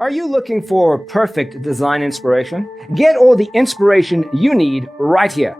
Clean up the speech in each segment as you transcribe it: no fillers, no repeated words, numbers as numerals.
Are you looking for perfect design inspiration? Get all the inspiration you need right here.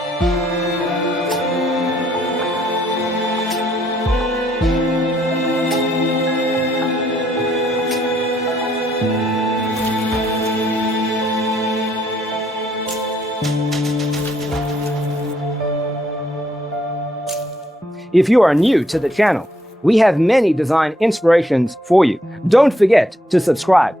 If you are new to the channel, we have many design inspirations for you. Don't forget to subscribe.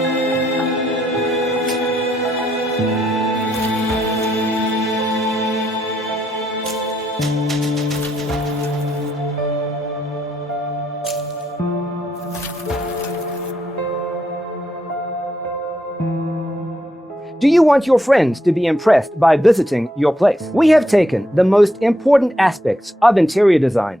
Do you want your friends to be impressed by visiting your place? We have taken the most important aspects of interior design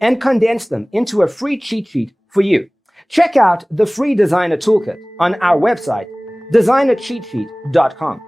and condensed them into a free cheat sheet for you. Check out the free designer toolkit on our website, designercheatsheet.com.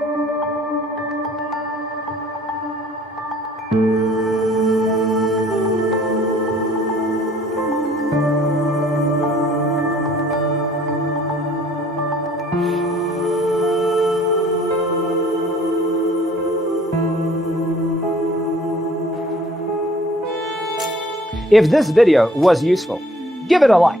If this video was useful, give it a like.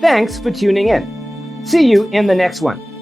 Thanks for tuning in. See you in the next one.